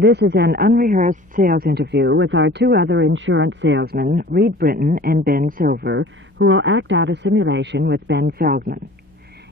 This is an unrehearsed sales interview with our two other insurance salesmen, Reed Britton and Ben Silver, who will act out a simulation with Ben Feldman.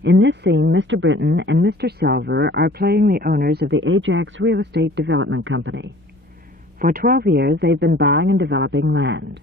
In this scene, Mr. Britton and Mr. Silver are playing the owners of the Ajax Real Estate Development Company. For 12 years, they've been buying and developing land.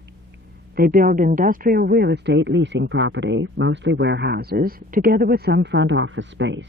They build industrial real estate leasing property, mostly warehouses, together with some front office space.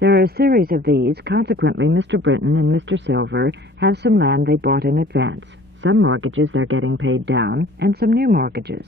There are a series of these. Consequently, Mr. Britton and Mr. Silver have some land they bought in advance, some mortgages they're getting paid down, and some new mortgages.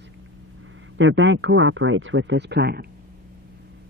Their bank cooperates with this plan.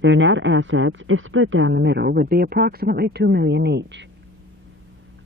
Their net assets, if split down the middle, would be approximately $2 million each.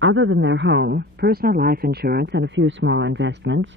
Other than their home, personal life insurance, and a few small investments,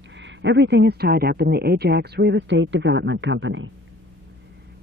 everything is tied up in the Ajax Real Estate Development Company.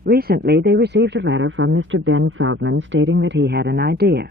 Recently, they received a letter from Mr. Ben Feldman stating that he had an idea.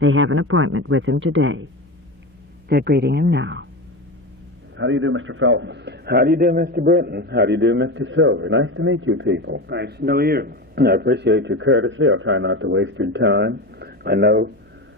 They have an appointment with him today. They're greeting him now. How do you do, Mr. Feldman? How do you do, Mr. Britton? How do you do, Mr. Silver? Nice to meet you people. Nice to know you. I appreciate your courtesy. I'll try not to waste your time. I know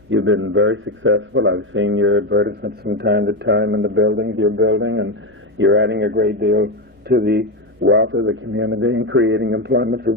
you've been very successful. I've seen your advertisements from time to time in the buildings you're building, and you're adding a great deal to the wealth of the community and creating employment for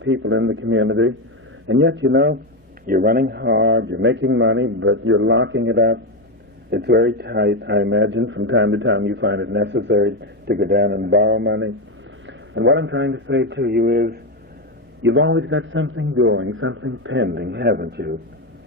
people in the community. And yet, you know, you're running hard, you're making money, but you're locking it up. It's very tight. I imagine from time to time you find it necessary to go down and borrow money. And what I'm trying to say to you is, you've always got something going, something pending, haven't you?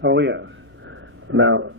Oh, yes. Now,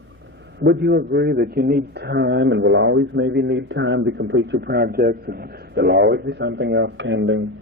would you agree that you need time and will always maybe need time to complete your projects, and there'll always be something else pending?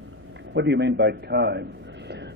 What do you mean by time?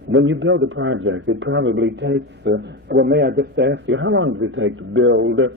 When you build a project, it probably takes, well, may I just ask you, how long does it take to build the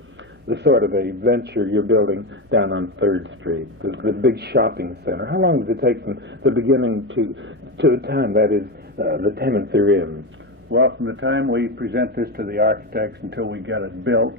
sort of a venture you're building down on 3rd Street, the big shopping center? How long does it take from the beginning to the time, that is, the tenants are in? Well, from the time we present this to the architects until we get it built,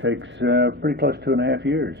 takes pretty close to 2.5 years.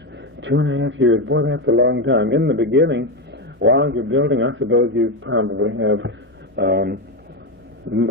2.5 years. Boy, that's a long time. In the beginning, while you're building, I suppose you probably have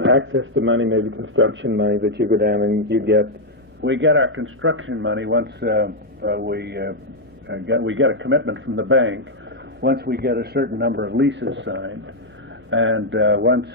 access to money, maybe construction money that you go down and you get. We get our construction money once we get a commitment from the bank, once we get a certain number of leases signed, and once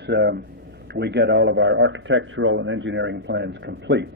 we get all of our architectural and engineering plans complete.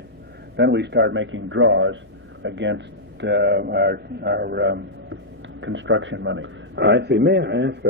Then we start making draws against our construction money. I see. May I ask,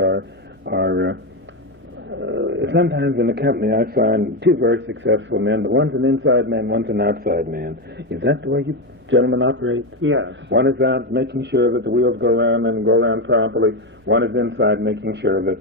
sometimes in the company I find two very successful men, but one's an inside man, one's an outside man. Is that the way you gentlemen operate? Yes. One is out making sure that the wheels go around and go around properly. One is inside making sure that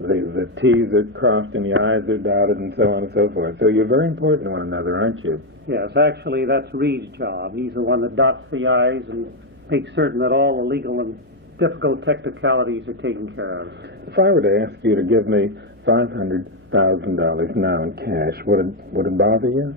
the T's are crossed and the I's are dotted and so on and so forth. So you're very important to one another, aren't you? Yes, actually that's Reed's job. He's the one that dots the I's and makes certain that all the legal and difficult technicalities are taken care of. If I were to ask you to give me $500,000 now in cash, would it bother you?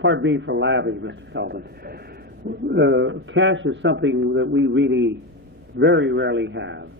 Pardon me for laughing, Mr. Feldman. Cash is something that we really very rarely have.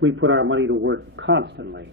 We put our money to work constantly,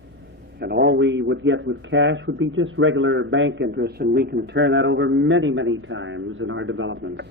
and all we would get with cash would be just regular bank interest, and we can turn that over many, many times in our developments.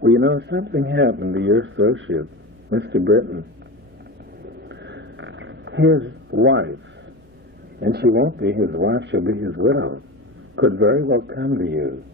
Well, you know, something happened to your associate, Mr. Britton. His wife, and she won't be his wife, she'll be his widow, could very well come to you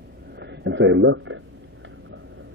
and say, look,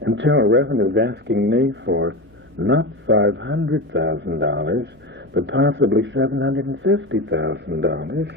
Internal Revenue is asking me for not $500,000, but possibly $750,000,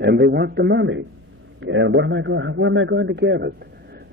and they want the money. And where am I going to get it?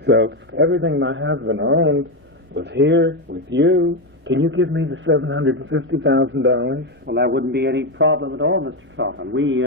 So everything my husband owned was here with you. Can you give me the $750,000? Well, that wouldn't be any problem at all, Mr. Feldman. We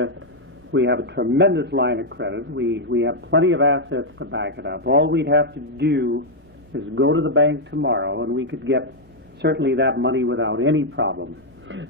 have a tremendous line of credit. We have plenty of assets to back it up. All we'd have to do is go to the bank tomorrow, and we could get certainly that money without any problem.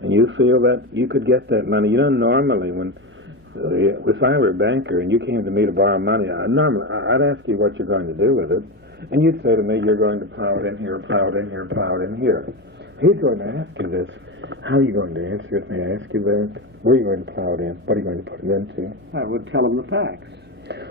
And you feel that you could get that money? You know, normally when if I were a banker and you came to me to borrow money, I'd ask you what you're going to do with it, and you'd say to me, you're going to plow it in here, plow it in here, plow it in here. He's going to ask you this. How are you going to answer it? May I ask you that? Where are you going to plow it in? What are you going to put it into? I would tell him the facts.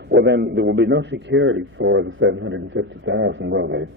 Well, then there will be no security for the $750,000, will there?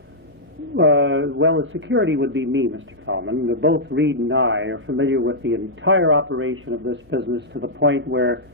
Well, the security would be me, Mr. Feldman. Both Reed and I are familiar with the entire operation of this business to the point where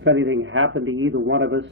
if anything happened to either one of us,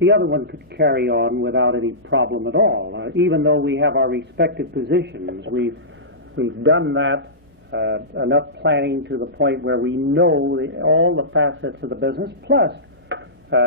the other one could carry on without any problem at all. Even though we have our respective positions, we've done that enough planning to the point where we know all the facets of the business. Plus,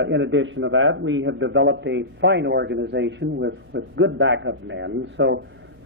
in addition to that, we have developed a fine organization with good backup men. So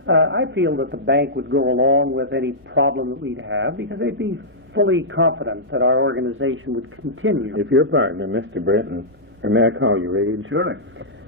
I feel that the bank would go along with any problem that we'd have because they'd be fully confident that our organization would continue. If your partner, Mr. Britton, or may I call you Reed? Surely.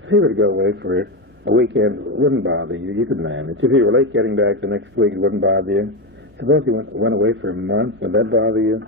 If he were to go away for a weekend, it wouldn't bother you. You could manage. If he were late getting back the next week, it wouldn't bother you. Suppose he went away for a month. Would that bother you?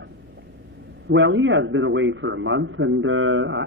Well, he has been away for a month, and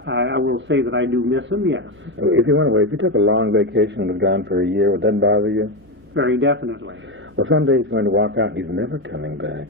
I will say that I do miss him, yes. If he went away, if he took a long vacation and was gone for a year, would that bother you? Very definitely. Well, someday he's going to walk out and he's never coming back.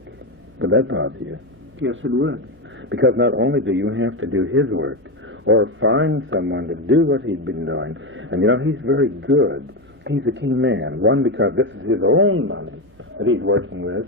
Would that bother you? Yes, it would. Because not only do you have to do his work, or find someone to do what he'd been doing, and you know, he's very good. He's a key man. One, because this is his own money that he's working with.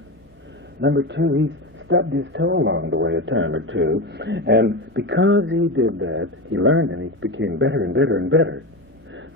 Number two, he's stubbed his toe along the way a time or two, and because he did that, he learned and he became better and better and better.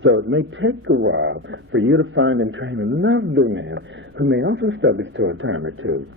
So it may take a while for you to find and train another man who may also stub his toe a time or two.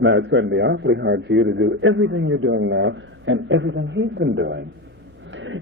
Now, it's going to be awfully hard for you to do everything you're doing now and everything he's been doing.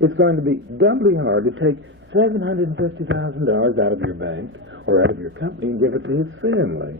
It's going to be doubly hard to take $750,000 out of your bank or out of your company and give it to his family.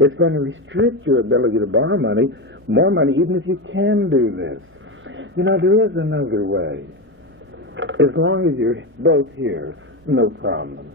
It's going to restrict your ability to borrow money, more money, even if you can do this. You know, there is another way. As long as you're both here, no problem.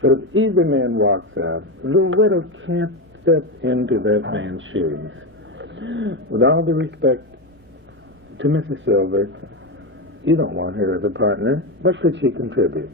But if either man walks out, the widow can't step into that man's shoes. With all due respect to Mrs. Silver, you don't want her as a partner. What should she contribute?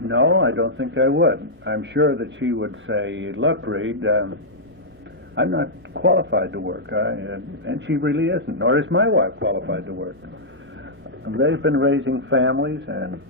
No, I don't think I would. I'm sure that she would say, look, Reed, I'm not qualified to work. And she really isn't, nor is my wife qualified to work. They've been raising families, and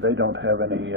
they don't have any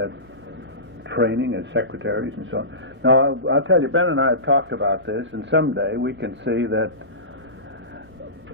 training as secretaries and so on. Now, I'll tell you, Ben and I have talked about this, and someday we can see that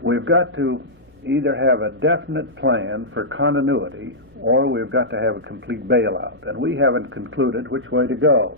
we've got to either have a definite plan for continuity or we've got to have a complete bailout, and we haven't concluded which way to go.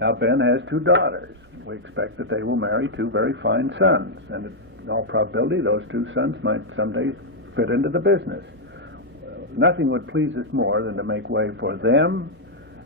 Now, Ben has two daughters. We expect that they will marry two very fine sons, and in all probability those two sons might someday fit into the business. Nothing would please us more than to make way for them,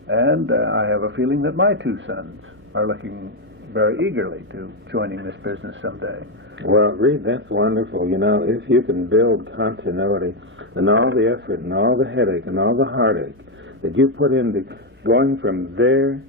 and I have a feeling that my two sons are looking very eagerly to joining this business someday. Well, Reed, that's wonderful. You know, if you can build continuity, then all the effort and all the headache and all the heartache that you put into going from there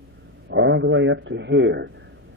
all the way up to here,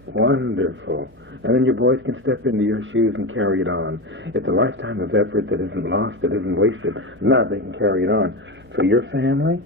wonderful. And then your boys can step into your shoes and carry it on. It's a lifetime of effort that isn't lost, that isn't wasted. Now they can carry it on. For your family,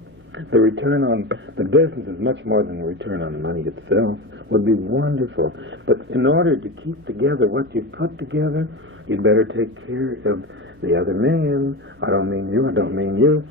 the return on the business is much more than the return on the money itself. Would be wonderful. But in order to keep together what you've put together, you'd better take care of the other man. I don't mean you, I don't mean you,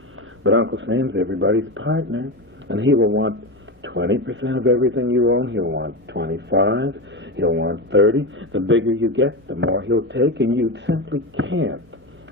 but Uncle Sam's everybody's partner, and he will want 20% of everything you own. He'll want 25. He'll want 30. The bigger you get, the more he'll take, and you simply can't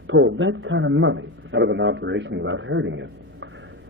pull that kind of money out of an operation without hurting it.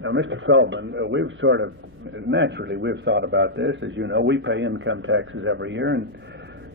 Now, Mr. Feldman, we've thought about this. As you know, we pay income taxes every year, and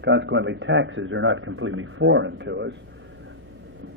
consequently taxes are not completely foreign to us.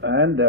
And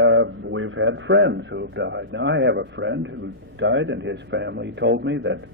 we've had friends who have died. Now, I have a friend who died, and his family told me that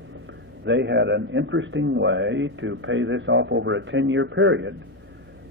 they had an interesting way to pay this off over a 10-year period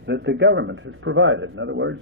that the government has provided. In other words,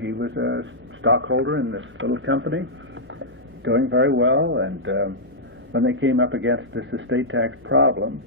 he was a stockholder in this little company, doing very well, and when they came up against this estate tax problem,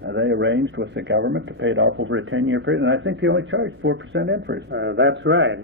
they arranged with the government to pay it off over a 10-year period, and I think they only charged 4% interest. That's right.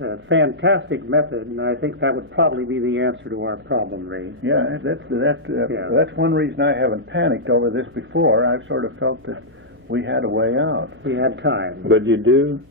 A fantastic method, and I think that would probably be the answer to our problem, Ray. Yeah, that's one reason I haven't panicked over this before. I've sort of felt that we had a way out. We had time. But you do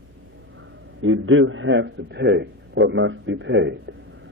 have to pay what must be paid.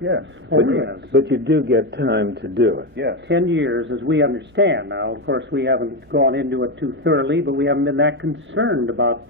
Yes. Oh, yes. But you do get time to do it. Yes. 10 years, as we understand now. Of course, we haven't gone into it too thoroughly, but we haven't been that concerned about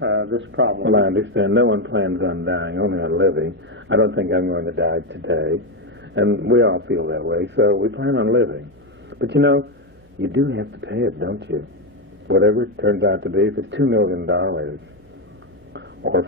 this problem. Well, I understand. No one plans on dying, only on living. I don't think I'm going to die today. And we all feel that way, so we plan on living. But you know, you do have to pay it, don't you? Whatever it turns out to be, if it's $2 million or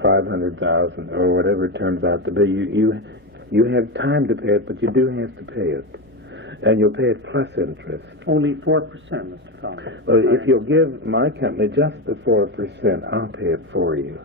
500,000 or whatever it turns out to be, you have time to pay it, but you do have to pay it. And you'll pay it plus interest. Only 4%, Mr. Feldman. Well, if you'll give my company just the 4%, I'll pay it for you.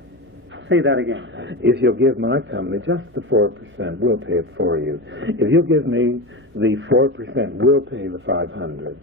Say that again. If you'll give my company just the 4%, we'll pay it for you. If you'll give me the 4%, we'll pay the 500.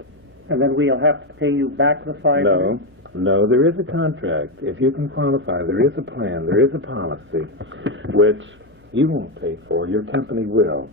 And then we'll have to pay you back the 500? No, there is a contract. If you can qualify, there is a plan, there is a policy, which you won't pay for, your company will.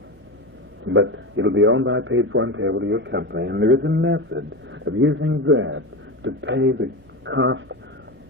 But it'll be owned by, paid for, and payable to your company, and there is a method of using that to pay the cost,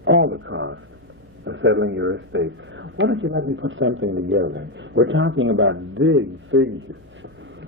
all the cost, of settling your estate. Why don't you let me put something together? We're talking about big figures.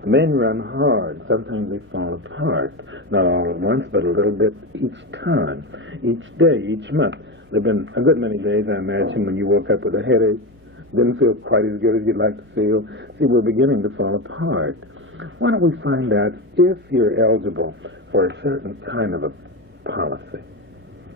Men run hard. Sometimes they fall apart. Not all at once, but a little bit each time, each day, each month. There have been a good many days, I imagine, when you woke up with a headache, didn't feel quite as good as you'd like to feel. See, we're beginning to fall apart. Why don't we find out if you're eligible for a certain kind of a policy?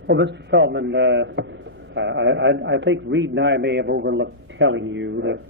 Well, Mr. Feldman, I think Reed and I may have overlooked telling you that,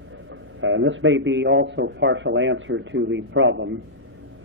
and this may be also partial answer to the problem,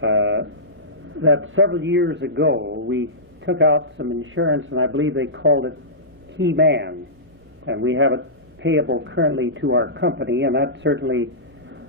that several years ago we took out some insurance, and I believe they called it Key Man, and we have it payable currently to our company, and that certainly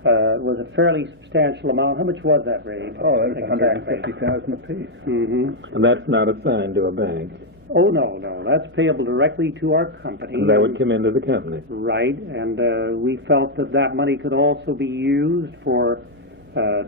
was a fairly substantial amount. How much was that, Reed? Oh, that was $150,000 apiece. Mm-hmm. And that's not assigned to a bank. Oh, no, that's payable directly to our company. And that would come into the company. Right, and we felt that that money could also be used for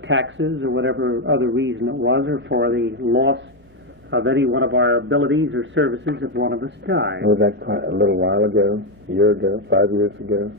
taxes or whatever other reason it was, or for the loss of any one of our abilities or services if one of us died. Was that quite a little while ago? A year ago? 5 years ago?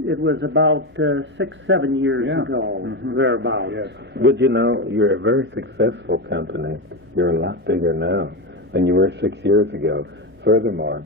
It was about 6-7 years ago, thereabouts. Yes. But you know, you're a very successful company. You're a lot bigger now than you were 6 years ago. Furthermore,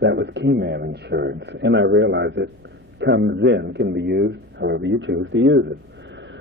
that was Keyman Insurance, and I realize it comes in, can be used however you choose to use it.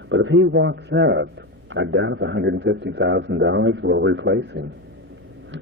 But if he walks out, I doubt if $150,000 will replace him.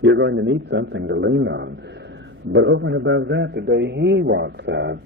You're going to need something to lean on. But over and above that, the day he walks out,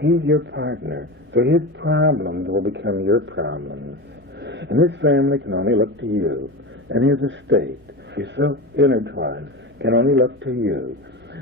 he's your partner. So his problems will become your problems. And this family can only look to you. And his estate is so intertwined, can only look to you.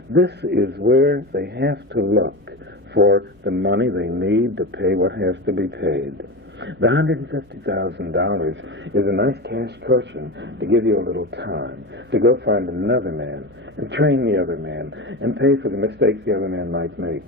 This is where they have to look for the money they need to pay what has to be paid. The $150,000 is a nice cash cushion to give you a little time to go find another man and train the other man and pay for the mistakes the other man might make,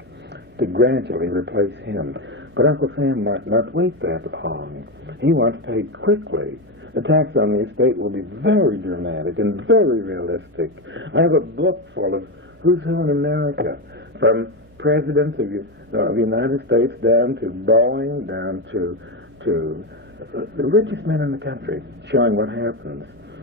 to gradually replace him. But Uncle Sam might not wait that long. He wants paid quickly. The tax on the estate will be very dramatic and very realistic. I have a book full of who's who in America, from presidents of the United States down to Boeing, down to the richest men in the country, showing what happens.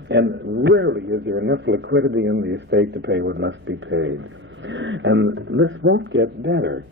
And rarely is there enough liquidity in the estate to pay what must be paid. And this won't get better.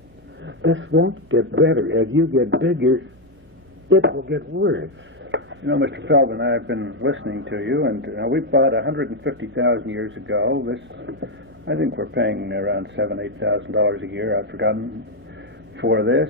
This won't get better. As you get bigger, it will get worse. You know, Mr. Feldman, I've been listening to you, and we bought 150,000 years ago. I think we're paying around $7,000-8,000 a year. I've forgotten for this.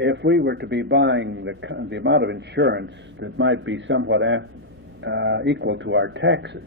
If we were to be buying the amount of insurance that might be somewhat equal to our taxes,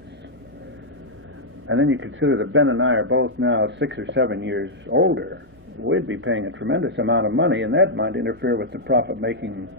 and then you consider that Ben and I are both now 6 or 7 years older, we'd be paying a tremendous amount of money, and that might interfere with the profit-making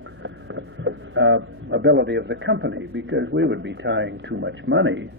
ability of the company, because we would be tying too much money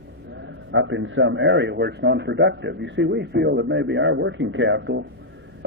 up in some area where it's non-productive. You see, we feel that maybe our working capital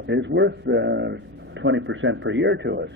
is worth 20% per year to us.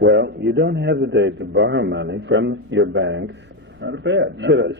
Well, you don't hesitate to borrow money from your banks. Not a bad. No.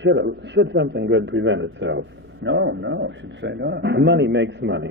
Should something good present itself. No, I should say not. Money makes money.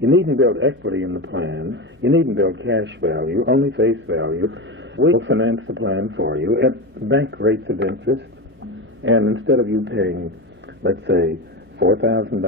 You needn't build equity in the plan. You needn't build cash value, only face value. We'll finance the plan for you at bank rates of interest. And instead of you paying, let's say, $4,000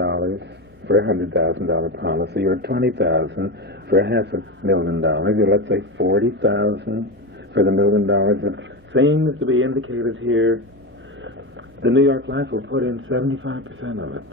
for a $100,000 policy, or $20,000 for a $500,000, or let's say $40,000 for the $1 million that seems to be indicated here, the New York Life will put in 75% of it,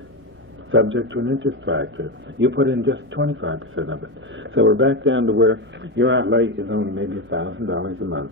subject to an interest factor. You put in just 25% of it. So we're back down to where your outlay is only maybe $1,000 a month,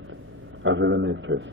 other than interest.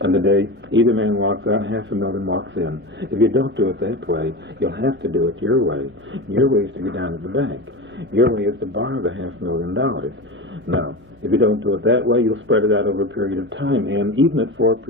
And the day either man walks out, $500,000 walks in. If you don't do it that way, you'll have to do it your way. Your way is to go down to the bank. Your way is to borrow the $500,000. Now, if you don't do it that way, you'll spread it out over a period of time. And even at 4%,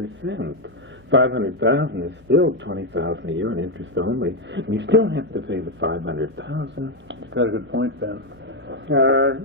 $500,000 is still $20,000 a year in interest only. And you still have to pay the $500,000. He's got a good point, Ben.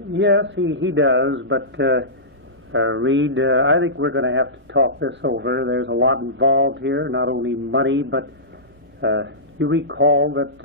Yes, he does, but Reed, I think we're going to have to talk this over. There's a lot involved here, not only money, but you recall that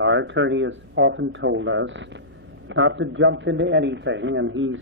our attorney has often told us not to jump into anything, and he's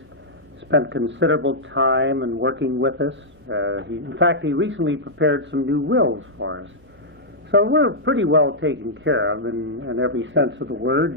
spent considerable time in working with us. In fact, he recently prepared some new wills for us. So we're pretty well taken care of in every sense of the word.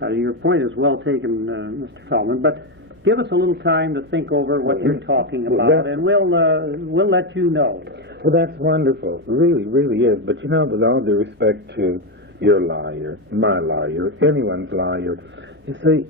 Your point is well taken, Mr. Feldman, but give us a little time to think over what you're talking about, and we'll let you know. Well, that's wonderful. It really, really is. But, you know, with all due respect to your lawyer, my lawyer, anyone's lawyer, you see,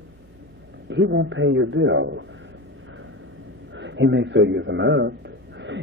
he won't pay your bill. He may figure them out.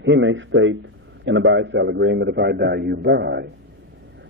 He may state in a buy-sell agreement, if I die, you buy.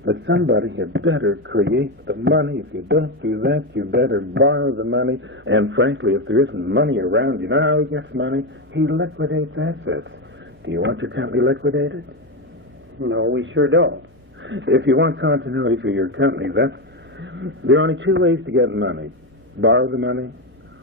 But somebody had better create the money. If you don't do that, you better borrow the money. And frankly, if there isn't money around, you know how he gets money? He liquidates assets. Do you want your company liquidated? No, we sure don't. If you want continuity for your company, there are only two ways to get money. Borrow the money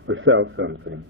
or sell something.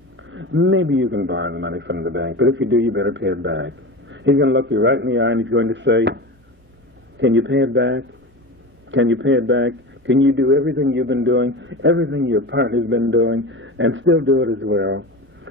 Maybe you can borrow the money from the bank, but if you do, you better pay it back. He's going to look you right in the eye and he's going to say, can you pay it back? Can you pay it back? Can you do everything you've been doing, everything your partner's been doing, and still do it as well?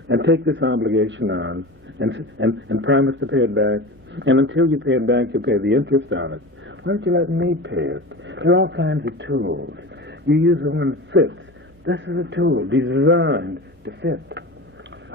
And take this obligation on and promise to pay it back. And until you pay it back, you pay the interest on it. Why don't you let me pay it? There are all kinds of tools. You use the one that fits. This is a tool designed to fit.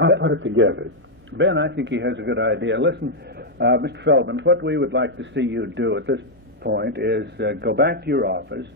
I'll put it together. Ben, I think he has a good idea. Listen, Mr. Feldman, what we would like to see you do at this point is go back to your office,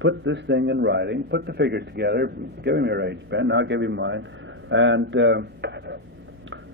put this thing in writing, put the figures together, give him your age, Ben, I'll give him mine, and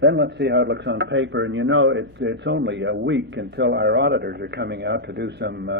then let's see how it looks on paper. And you know, it's only a week until our auditors are coming out to do some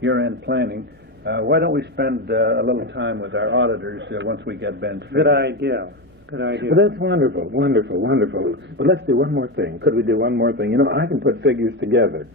year-end planning. Why don't we spend a little time with our auditors once we get Ben's figures? Good idea. Good idea. Well, that's wonderful, wonderful, wonderful. But let's do one more thing. Could we do one more thing? You know, I can put figures together.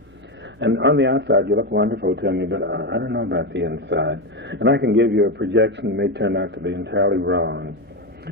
And on the outside, you look wonderful to me, but I don't know about the inside. And I can give you a projection that may turn out to be entirely wrong.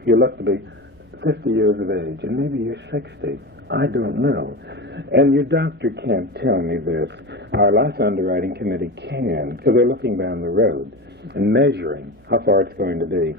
You look to be 50 years of age, and maybe you're 60. I don't know. And your doctor can't tell me this. Our life underwriting committee can, because they're looking down the road and measuring how far it's going to be.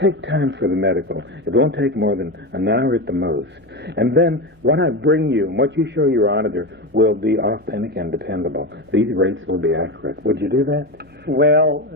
Take time for the medical. It won't take more than an hour at the most. And then what I bring you and what you show your auditor will be authentic and dependable. These rates will be accurate. Would you do that? Well,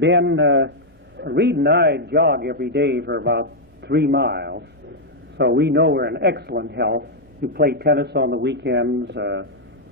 Ben, Reed and I jog every day for about 3 miles, so we know we're in excellent health. We play tennis on the weekends.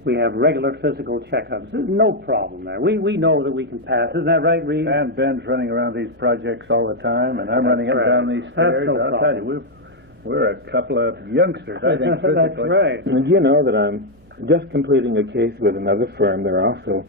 We have regular physical checkups. There's no problem there. We know that we can pass. Isn't that right, Reed? And Ben's running around these projects all the time, and I'm running up and down these stairs. That's no I'll problem. tell you, we're a couple of youngsters, I think, physically. That's right. And you know that I'm just completing a case with another firm. They're also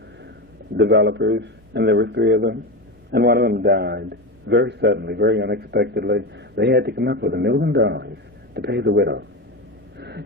developers, and there were 3 of them, and one of them died very suddenly, very unexpectedly. They had to come up with $1 million to pay the widow.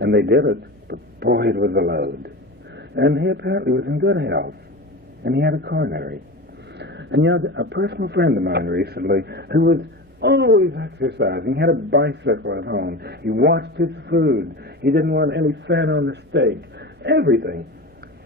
And they did it, but boy, it was a load. And he apparently was in good health, and he had a coronary. And you know, a personal friend of mine recently, who was always exercising, had a bicycle at home, he watched his food, he didn't want any fat on the steak, everything.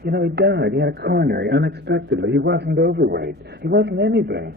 You know, he died. He had a coronary unexpectedly. He wasn't overweight. He wasn't anything.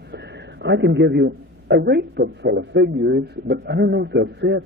I can give you a rate book full of figures, but I don't know if they'll fit.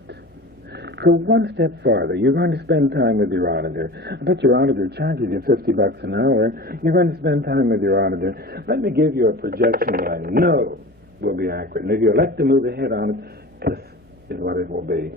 Go one step farther. You're going to spend time with your auditor. I bet your auditor charges you $50 an hour. You're going to spend time with your auditor. Let me give you a projection that I know will be accurate. And if you elect to move ahead on it, this is what it will be.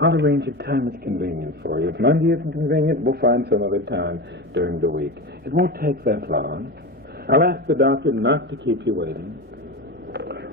I'll arrange a time that's convenient for you. If Monday isn't convenient, we'll find some other time during the week. It won't take that long. I'll ask the doctor not to keep you waiting.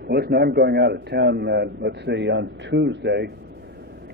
Well, listen, I'm going out of town, let's see, on Tuesday.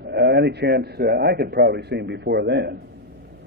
Any chance I could probably see him before then?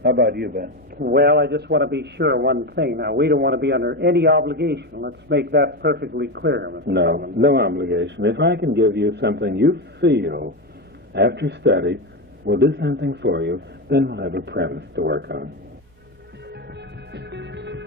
How about you, Ben? Well, I just want to be sure of one thing. Now, we don't want to be under any obligation. Let's make that perfectly clear, Mr. Feldman. No obligation. If I can give you something you feel after study will do something for you, then we'll have a premise to work on.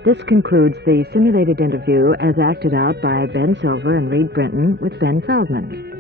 This concludes the simulated interview as acted out by Ben Silver and Reed Brinton with Ben Feldman.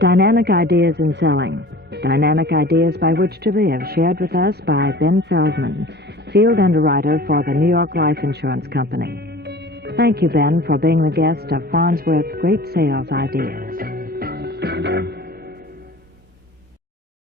Dynamic Ideas in Selling. Dynamic Ideas by Which to Live, shared with us by Ben Feldman, field underwriter for the New York Life Insurance Company. Thank you, Ben, for being the guest of Farnsworth's Great Sales Ideas.